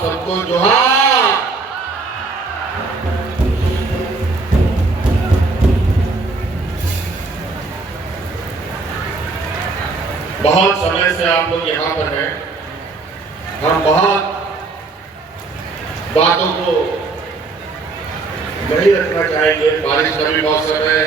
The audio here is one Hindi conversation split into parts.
आप सबको जोहार। बहुत समय से आप लोग यहाँ पर हैं। हम बहुत बातों को नहीं रखना चाहेंगे। बारिश का भी मौसम है,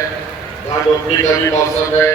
धान रोपनी का भी मौसम है।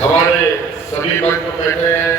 हमारे सभी मंच में बैठे हैं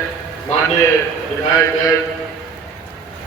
माननीय विधायकगण,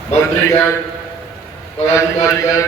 मंत्रीगण, पदाधिकारीगण,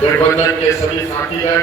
गठबंधन के सभी साथीगण,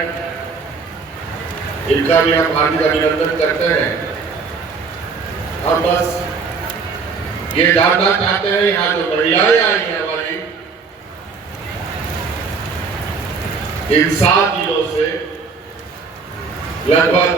इनका भी हम हार्दिक अभिनंदन करते हैं। हम बस ये जानना चाहते हैं, यहाँ जो महिलाएं आई हैं हमारी, इन 7 जिलों से लगभग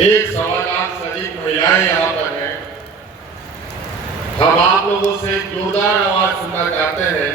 1.25 लाख से अधिक महिलाएं यहाँ पर हैं। हम आप लोगों से जोरदार आवाज सुनना चाहते हैं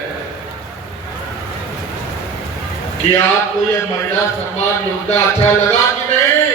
कि आपको ये महिला सम्मान योजना अच्छा लगा कि नहीं?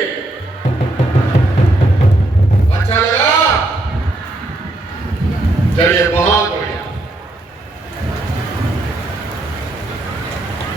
अच्छा लगा? चलिए, बहुत बढ़िया।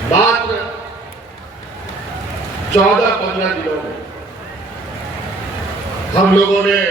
मात्र 14-15 दिनों में हम लोगों ने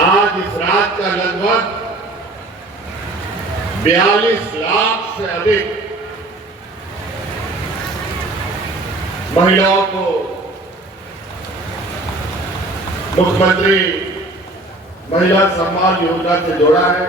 आज इस रात का लगभग 42 लाख से अधिक महिलाओं को मुख्यमंत्री महिला सम्मान योजना से जोड़ा है।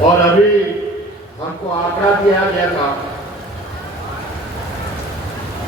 और अभी हमको आंकड़ा दिया गया था,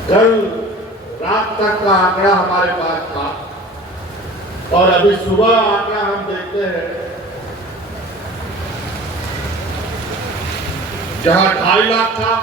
कल रात तक का आंकड़ा हमारे पास था और अभी सुबह आंकड़ा हम देखते हैं, जहां 2.5 लाख था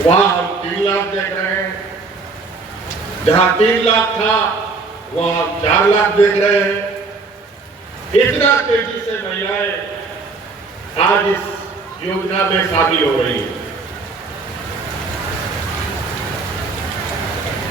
वहां हम 3 लाख देख रहे हैं। जहां 3 लाख था वहां हम 4 लाख देख रहे हैं। इतना तेजी से महिलाएं आज इस योजना में शामिल हो रही है।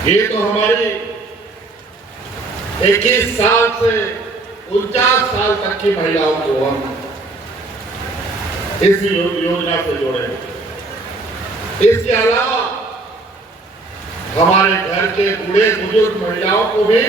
ये तो हमारी 21 साल से 49 साल तक की महिलाओं को हम इस योजना से जोड़े हैं। इसके अलावा हमारे घर के बूढ़े बुजुर्ग महिलाओं को भी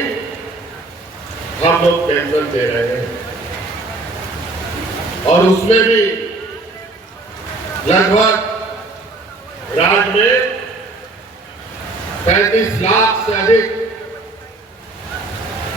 हम लोग पेंशन दे रहे हैं और उसमें भी लगभग राज्य में 35 लाख से अधिक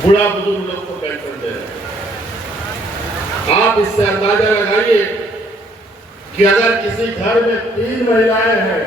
बूढ़ा बुजुर्ग लोग को पेंशन दे रहे हैं। आप इससे अंदाजा लगाइए कि अगर किसी घर में 3 महिलाएं हैं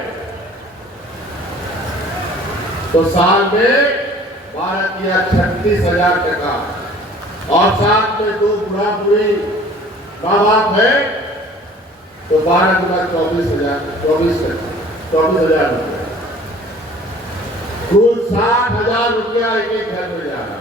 तो साल में 36,000 टका और साथ में 2 बूढ़ा बुढ़ी माँ बाप है तो 24,000 रुपये, कुल 60,000 रुपया एक घर में जा रहा।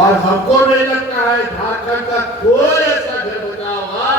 और हमको नहीं लगता है झारखंड का कोई ऐसा घर बचा होगा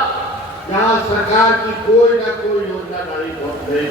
जहां सरकार की कोई ना कोई योजना नहीं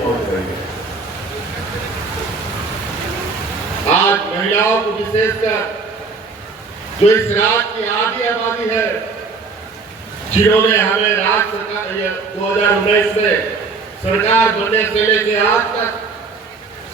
पहुंच रही है। आज महिलाओं को विशेषकर जो इस राज्य की आधी आबादी है, जिन्होंने हमें राज्य सरकार 2019 में सरकार बनने से लेकर आज तक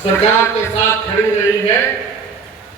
सरकार के साथ खड़ी रही है।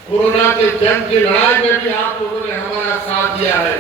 कोरोना के जंग की लड़ाई में भी आप लोगों ने हमारा साथ दिया है।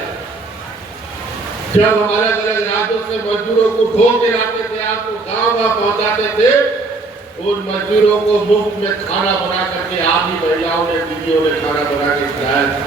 जब हम अलग अलग राज्यों से मजदूरों को ढो के लाते थे, आपको गांव पहुंचाते थे, उन मजदूरों को मुफ्त में खाना बना करके आप ही महिलाओं ने, दीदियों ने खाना बना के खिलाया था।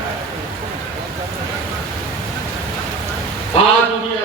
आज उन्हें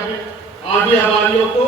आधी आबादियों को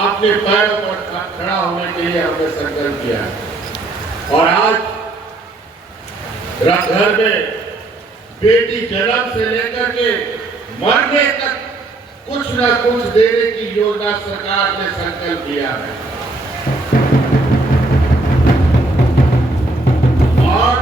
अपने पैरों पर खड़ा होने के लिए हमने संकल्प किया है। और आज घर में बेटी जन्म से लेकर के मरने तक कुछ न कुछ देने की योजना सरकार ने संकल्प लिया है। और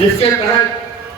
इसके तहत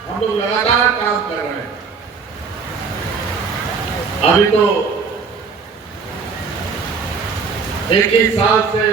हम लोग लगातार काम कर रहे हैं। अभी तो 21 साल से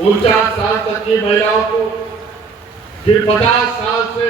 49 साल तक की महिलाओं को, फिर 50 साल से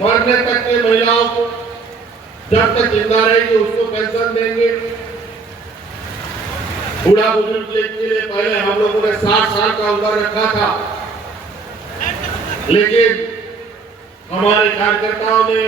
मरने तक की महिलाओं को जब तक जिंदा रहेगी उसको पेंशन देंगे। बूढ़ा बुजुर्ग के लिए पहले हम लोगों ने 60 साल का उम्र रखा था, लेकिन हमारे कार्यकर्ताओं ने,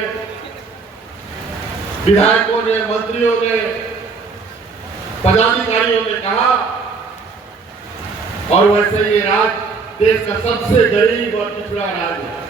विधायकों ने, मंत्रियों ने, पदाधिकारियों ने कहा, और वैसे ये राज्य देश का सबसे गरीब और पिछड़ा राज्य है।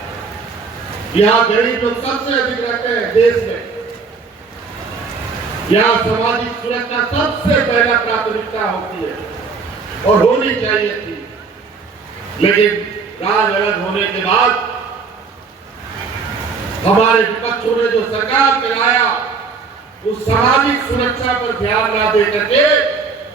यहाँ गरीब लोग सबसे अधिक रहते हैं देश में। यहाँ सामाजिक सुरक्षा सबसे पहला प्राथमिकता होती है और होनी चाहिए थी, लेकिन राज अलग होने के बाद हमारे विपक्षों ने जो सरकार चलाया उस सामाजिक सुरक्षा पर ध्यान न दे करके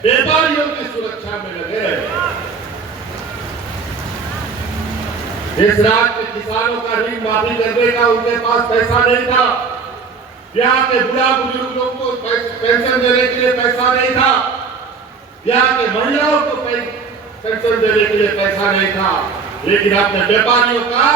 व्यापारियों की सुरक्षा में लगे रहे। इस राज्य के किसानों का ऋण माफी करने का उनके पास पैसा नहीं था, यहाँ के बुढ़ा बुजुर्ग लोग को पेंशन देने के लिए पैसा नहीं था, यहाँ के महिलाओं को पेंशन देने के लिए पैसा नहीं था, लेकिन अपने व्यापारियों का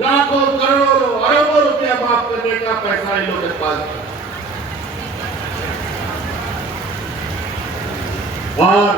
लाखों करोड़ों अरबों रुपया माफ करने का पैसा इन लोगों के पास था। और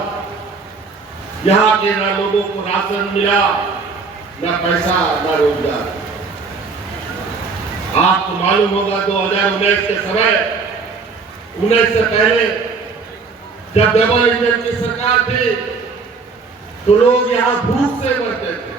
यहाँ के ना लोगों को राशन मिला, ना पैसा, ना रोजगार। आपको मालूम होगा 2019 के समय, 19 से पहले जब डबल इंजन की सरकार थी तो लोग यहाँ भूख से मरते थे।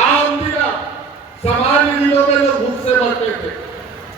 आम दिनों, सामान्य दिनों में लोग भूख से मरते थे।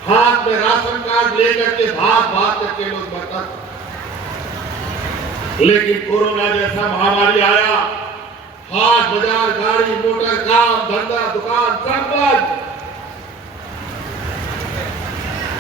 हाथ में राशन कार्ड लेकर के भाग करके लोग मरता था। लेकिन कोरोना जैसा महामारी आया, हाट बाजार, गाड़ी मोटर, काम धंधा, दुकान सब बंद।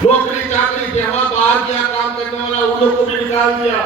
नौकरी चाकरी जहां बाहर गया काम करने वाला उन लोग को भी निकाल दिया।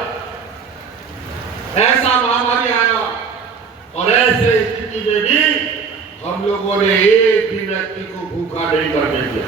ऐसा महामारी आया और ऐसे स्थिति में भी हम लोगों ने एक भी व्यक्ति को भूखा नहीं करने दिया।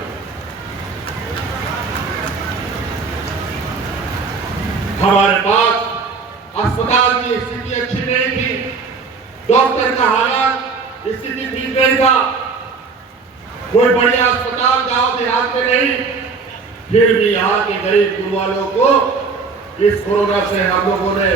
हमारे पास अस्पताल की स्थिति अच्छी नहीं थी, डॉक्टर का हालात स्थिति ठीक नहीं था, कोई बढ़िया अस्पताल गांव देहात में नहीं। फिर भी यहाँ के गरीब गुरु वालों को इस कोरोना से हम लोगों ने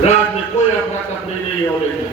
राज्य में कोई अफरा तफरी नहीं होने दी।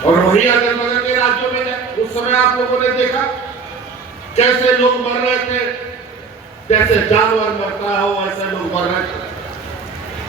और वही अगर मगर के राज्यों में उस समय आप लोगों ने देखा कैसे लोग मर रहे थे, जैसे जानवर मरता हो ऐसे लोग मर रहे थे।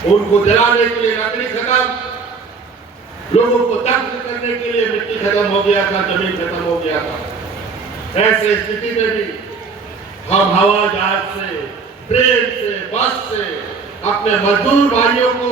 उनको जलाने के लिए लकड़ी खत्म, लोगों को दफन करने के लिए मिट्टी खत्म हो गया था, जमीन खत्म हो गया था। ऐसे स्थिति में भी हम हवा जहाज से, ट्रेन से, बस से अपने मजदूर भाइयों को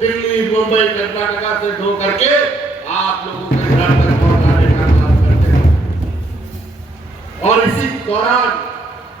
दिल्ली, मुंबई, कर्नाटका से ढो करके आप लोगों के घर तक पहुंचाने का काम करते हैं। और इसी दौरान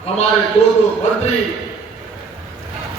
हमारे दो मंत्री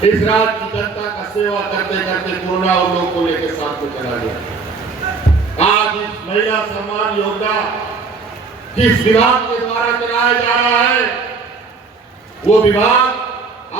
इस राज्य की जनता का सेवा करते करते कोरोना और लोगों को लेकर साथ को चला गया। आज इस महिला सम्मान योजना जिस विभाग के द्वारा चलाया जा रहा है, वो विभाग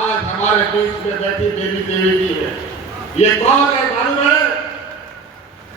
आज हमारे बीच में बैठी देवी की है। ये कौन है मालूम है?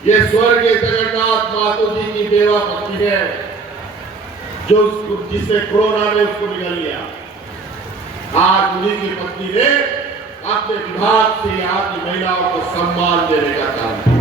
ये स्वर्गीय जगन्नाथ महतो जी की बेवा पत्नी है, जो जिसने कोरोना में उसको निकल लिया। आज उन्हीं की पत्नी ने अपने विभाग से यहाँ की महिलाओं को सम्मान देने का काम किया।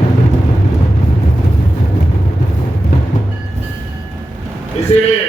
इसीलिए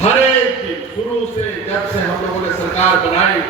हर एक दिन शुरू से जब से हम लोगों ने सरकार बनाई,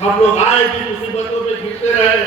हम लोग आए दिन मुसीबतों में घिरते रहे।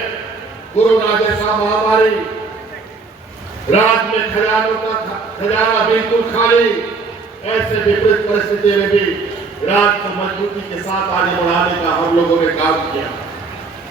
कोरोना जैसा महामारी, राज्य में खजाना बिल्कुल खाली, ऐसे विपरीत परिस्थिति में भी राज्य को मजबूती के साथ आगे बढ़ाने का हम लोगों ने काम किया।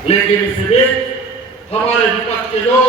लेकिन इस बीच हमारे विपक्ष के लोग,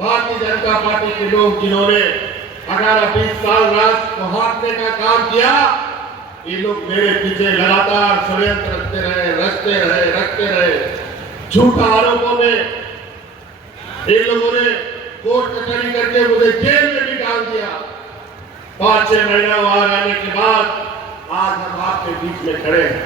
भारतीय जनता पार्टी के लोग जिन्होंने 18-20 साल राज्य को हाथने का काम किया, ये लोग मेरे पीछे लगातार षड्यंत्र रखते रहे। झूठा आरोपों में इन लोगों ने कोर्ट कचहरी करके मुझे जेल में भी डाल दिया। 5-6 महीना वहां रहने के बाद आज हम आपके बीच में खड़े हैं।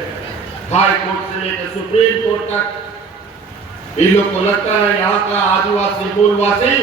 हाई कोर्ट से लेकर सुप्रीम कोर्ट तक इन लोग को लगता है यहाँ का आदिवासी मूलवासी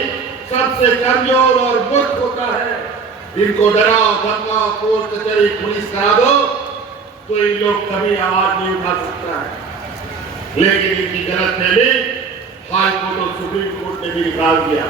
सबसे कमजोर और मूर्ख होता है, इनको डराओ धमकाओ कोर्ट कचहरी पुलिस करा दो तो इन लोग कभी आवाज नहीं उठा सकता है। लेकिन इनकी गलतफहमी हाई कोर्ट और सुप्रीम कोर्ट ने भी निकाल दिया।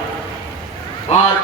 आज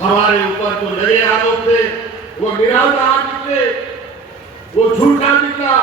हमारे ऊपर जो नए आरोप थे वो निराधार निकले, वो झूठा निकला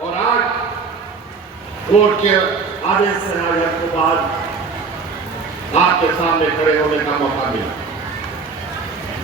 और आज कोर्ट के आदेश से आज आपको बाद आपके सामने खड़े होने का मौका मिला।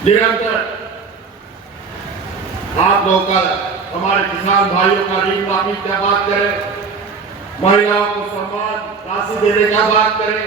निरंतर आप लोगों का, हमारे किसान भाइयों का ऋण माफी क्या बात करें, महिलाओं को सम्मान राशि देने का बात करें,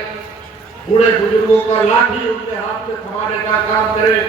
बूढ़े बुजुर्गों का लाठी उनके हाथ में थमाने का काम करें,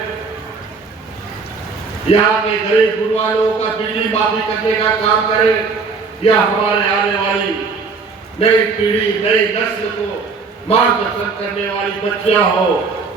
यहाँ के गरीब गुरबा लोगों का बिजली माफी करने का काम करें, या हमारे आने वाली नई पीढ़ी नई नस्ल को मार्गदर्शन करने वाली बच्चियां हो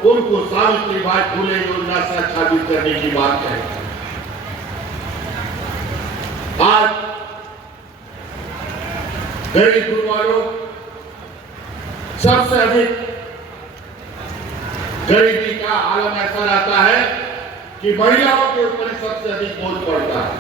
उनको सावित्रीबाई फुले योजना से आच्छादित करने की बात करें। आज गरीब गुरबा लोग सबसे अधिक गरीबी का आलम ऐसा रहता है कि महिलाओं के ऊपर सबसे अधिक बोझ पड़ता है।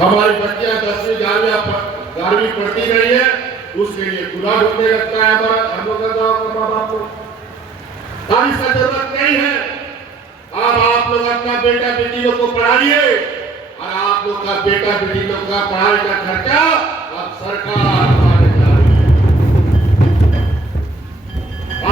हमारी बच्चियां 10वीं 11वीं पढ़ती रही है, उसके लिए गुना ढूंढने लगता है हमारा हम लोग का गाँव का माँ बाप को। अब इसका जरूरत नहीं है। अब आप लोग अपना बेटा बेटी लोग को पढ़ाइए और आप लोग का बेटा बेटी लोग का पढ़ाई का खर्चा अब सरकार जा रही है।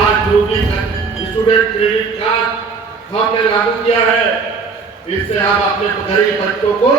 आज स्टूडेंट क्रेडिट कार्ड हमने लागू किया है, इससे आप अपने गरीब बच्चों को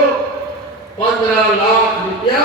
15 लाख रुपया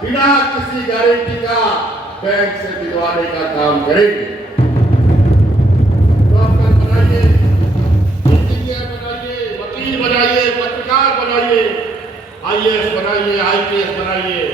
बिना किसी गारंटी का बैंक से दिलवाने का काम करेंगे। डॉक्टर बनाइए, इंजीनियर बनाइए, वकील बनाइए, पत्रकार बनाइए, IAS बनाइए, IPS बनाइए,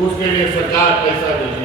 उसके लिए सरकार पैसा देगी।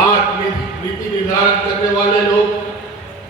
आज नीति निर्धारण करने वाले लोग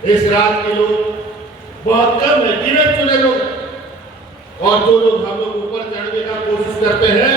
इस रात के लोग बहुत कम है, गिने चुने लोग हैं, और जो लोग हम लोग ऊपर चढ़ने का कोशिश करते हैं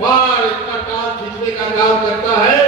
बार इतना काम खींचने का काम करता है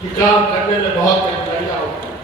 कि काम करने में बहुत कठिनाइयां होती हैं।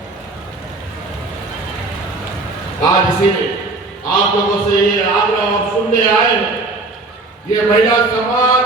आज इसीलिए आप लोगों से ये आग्रह और सुनने आए हैं, ये महिला सम्मान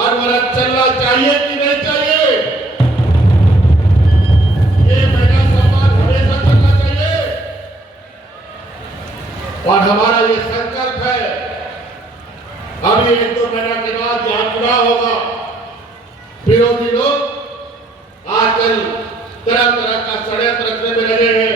अनवरत चलना चाहिए कि नहीं चाहिए? ये महिला सम्मान हमेशा चलना चाहिए। और हमारा ये संकल्प है, अभी 1-2 महीना के बाद यहाँ चुनाव होगा, विरोधी लोग आजकल तरह तरह का षड्यंत्र रखने में लगे हैं।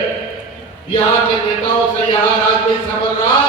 यहाँ के नेताओं से यहाँ राजनीति संभल रहा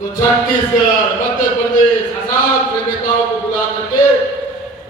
तो छत्तीसगढ़, मध्य प्रदेश, असम के नेताओं को बुला करके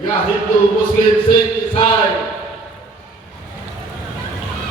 या हिंदू मुस्लिम सिख ईसाई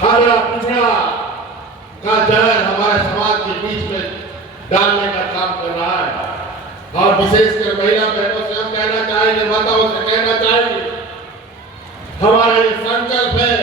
हमारा पिछड़ा का जहर हमारे समाज के बीच में डालने का काम कर रहा है। और विशेषकर महिला बहनों से हम कहना चाहेंगे, माताओं से कहना चाहेंगे, हमारा ये संकल्प है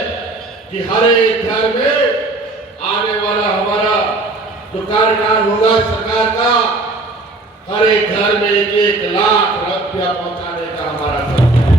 कि हर एक घर में आने वाला हमारा जो कार्यकाल होगा सरकार का, हर एक घर में 1-1 लाख रुपया पहुंचाने का हमारा संकल्प है,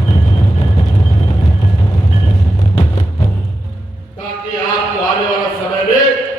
ताकि आपको आने वाला समय में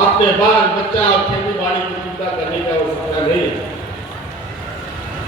अपने बाल बच्चा और खेती बाड़ी की चिंता करने की आवश्यकता नहीं है।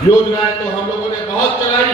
योजनाएं तो हम लोगों ने बहुत चलाई,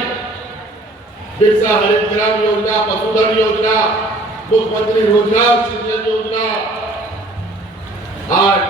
बिरसा हरित ग्राम योजना, पशुधन योजना, मुख्यमंत्री रोजगार सृजन योजना, आज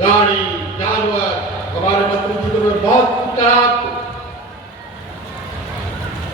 गाड़ी जानवर हमारे मंत्री जी ने बहुत कहा।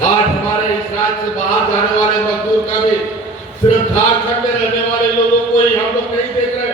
आज हमारे इस राज्य से बाहर जाने वाले मजदूर का भी सिर्फ झारखंड में रहने वाले लोगों को ही हम लोग नहीं देख रहे,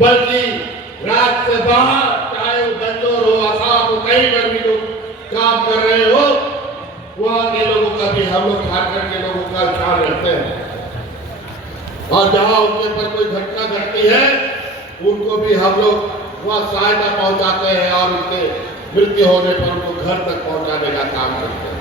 बल्कि राज्य से बाहर चाहे वो बेंगलोर हो, असम हो, कहीं पर भी लोग काम कर रहे हो, वहां के लोगों का भी हम लोग झारखंड के लोगों का ख्याल रखते हैं। और जहां उनके पर कोई घटना घटती है उनको भी हम लोग वहां सहायता पहुंचाते हैं और उनके मृत्यु होने पर उनको घर तक पहुंचाने का काम करते हैं।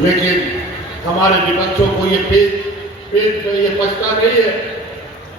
लेकिन हमारे विपक्षों को ये पेट में ये पछता नहीं है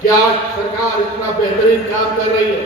कि आज सरकार इतना बेहतरीन काम कर रही है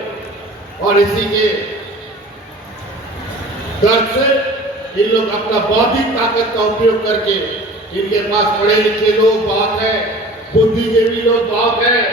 और इसी के दर्द से इन लोग अपना बौद्धिक ताकत का उपयोग करके, इनके पास पढ़े लिखे लोग बहुत हैं, बुद्धिजीवी लोग बहुत हैं,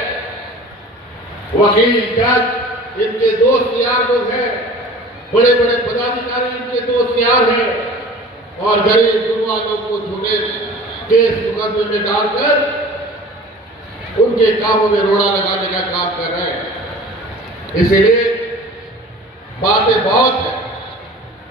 वकील जज इनके दोस्त यार लोग हैं, बड़े बड़े पदाधिकारी इनके दोस्त यार हैं, और गरीब युवा लोग को झूठे केस मुकदमे में डालकर उनके कामों में रोड़ा लगाने का काम कर रहे हैं। इसलिए बातें बहुत है,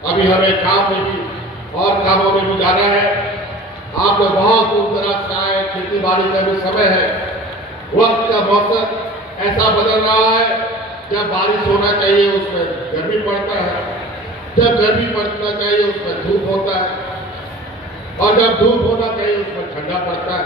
अभी हमें काम में भी और कामों में भी जाना है। आप लोग बहुत दूर दराज से आए, खेती बाड़ी का भी समय है, वक्त का मौसम ऐसा बदल रहा है, जब बारिश होना चाहिए उसमें गर्मी पड़ता है, जब गर्मी पड़ना चाहिए उसमें धूप होता है, और जब धूप होना चाहिए उसमें ठंडा पड़ता है।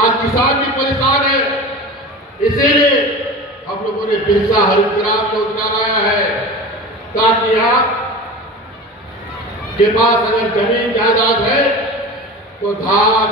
आज किसान भी परेशान है, इसीलिए हम लोगों ने बिरसा हरित ग्राम योजना लाया है, ताकि आप के पास अगर जमीन जायदाद है तो धान,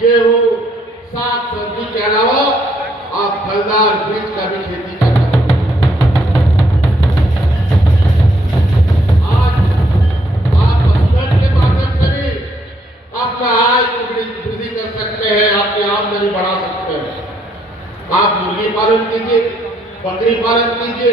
गेहूं, साग सब्जी के अलावा आप फलदार वृक्ष का भी खेती कर सकते हैं। आज आप पशुधन के माध्यम से भी अपना आय को वृद्धि कर सकते हैं, आपकी आमदनी बढ़ा सकते हैं। आप मुर्गी पालन कीजिए, बकरी पालन कीजिए,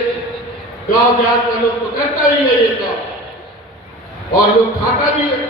गांव देहात में लोग तो करता ही नहीं है काम, और लोग खाता भी है।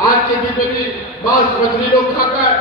आज के दिन में भी मांस मछली लोग खाता है,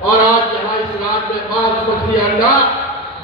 और आज यहाँ इस राज्य में मांस मछली अंडा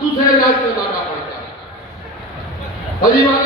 दूसरे राज्य से लाना पड़ता है। सही बात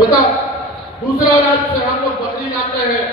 बताओ, दूसरा राज्य से हम लोग बकरी लाते हैं,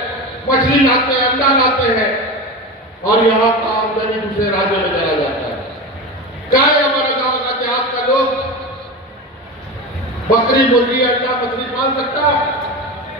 मछली लाते हैं, अंडा लाते हैं, और यहाँ का आमदनी दूसरे राज्य में चला जाता है। क्या है हमारे गांव का देहात का लोग बकरी, मुर्गी, अंडा, मछली पाल सकता है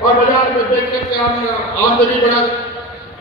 और बाजार में बेच करके आमदनी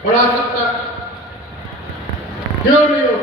बढ़ा सकता है? क्यों नहीं हो?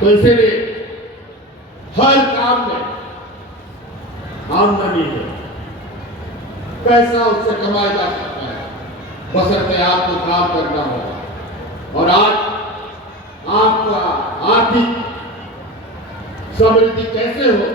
तो इसीलिए हर काम में आमदनी है, पैसा उससे कमाया जा सकता है, बशर्ते आपको काम करना होगा। और आज आपका आर्थिक समृद्धि कैसे हो,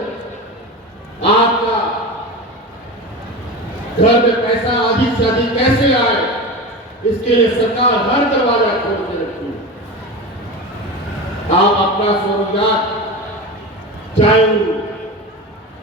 आपका घर में पैसा अधिक से अधिक कैसे आए, इसके लिए सरकार हर दरवाजा खोल के रखी है। आप अपना स्वरोजगार, चाहे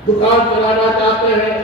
दुकान चलाना चाहते हैं,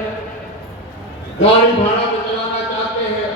गाड़ी भाड़ा में चलाना चाहते हैं,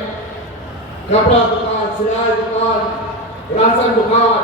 कपड़ा दुकान, सिलाई दुकान, राशन दुकान,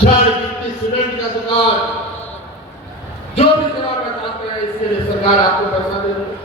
छड़ गिट्टी सीमेंट का दुकान, जो भी चलाना चाहते हैं, इसके लिए सरकार आपको पैसा दे रही है।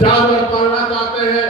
जानवर पालना चाहते हैं,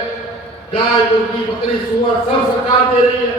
गाय, मुर्गी, बकरी, सुअर, सब सरकार दे रही है।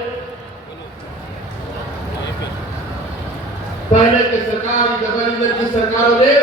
पहले की सरकार, डबल इंजन की सरकारों ने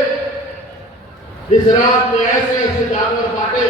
इस राज्य में ऐसे ऐसे जानवर बांटे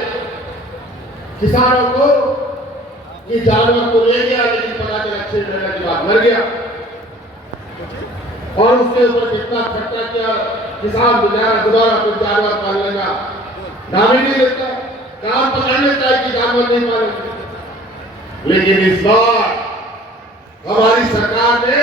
किसानों को कि जानवर को ले गया, लेकिन पता चला 6 महीने के बाद मर गया, और उसके ऊपर कितना खर्चा किया, किसान बेचारा दोबारा कुछ जानवर पालने का नाम ही नहीं लेता। काम पकड़ने चाहिए कि जानवर नहीं पालेंगे। लेकिन इस बार हमारी सरकार ने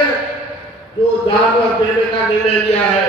जो जानवर देने का निर्णय लिया है,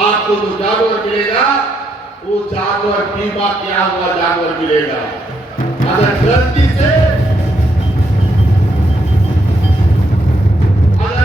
आपको जो जानवर मिलेगा वो जानवर बीमा किया हुआ जानवर मिलेगा। अगर गलती से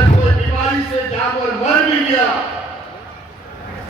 कोई बीमारी से जानवर मर भी गया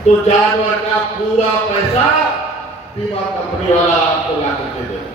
तो जानवर का पूरा पैसा बीमा कंपनी वाला आपको ला करके देगा।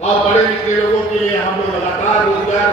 और बड़े लिखे लोगों के लिए हम लोग लगातार रोजगार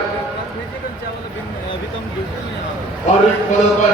और इस पदों पर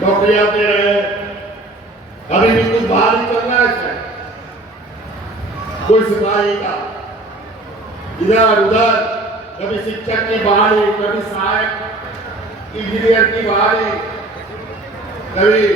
नौकरियां दे रहे हैं। अभी भी कुछ बाहर ही चल रहा है, कोई सिपाही का इधर उधर, कभी शिक्षक की बहाली, कभी सहायक इंजीनियर की बहाली, कभी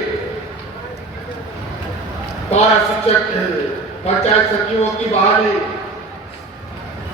पारा शिक्षक, पंचायत सचिवों की बहाली,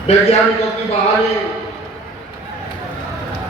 वैज्ञानिकों की बहाली,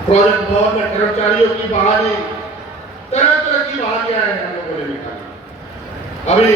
प्रोजेक्ट भवन में कर्मचारियों की बहाली, तरह तरह की बहालियां हैं हम लोगों ने निकाली। अभी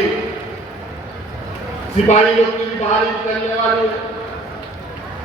सिपाही लोग की भी बहाली निकलने वाली है,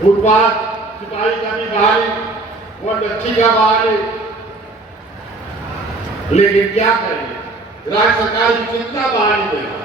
उत्पाद सिपाही का भी बहाली, वो नक्की का बहाली। लेकिन क्या करेंगे, राज्य सरकार भी कितना बहाली देगा,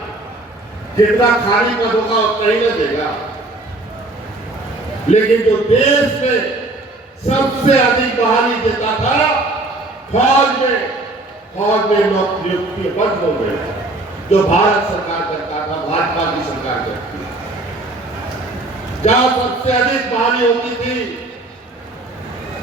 जितना खाली पद होगा उतना ही न देगा। लेकिन जो देश में सबसे अधिक बहाली देता था फौज में नियुक्ति बंद हो गई, जो भारत सरकार करता था, भाजपा की सरकार करती थी। जहां सबसे अधिक बहाली होती थी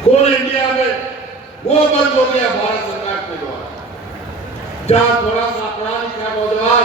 कोल इंडिया में, वो बंद हो गया भारत सरकार के द्वारा। जहां थोड़ा सा पढ़ा लिखा नौजवान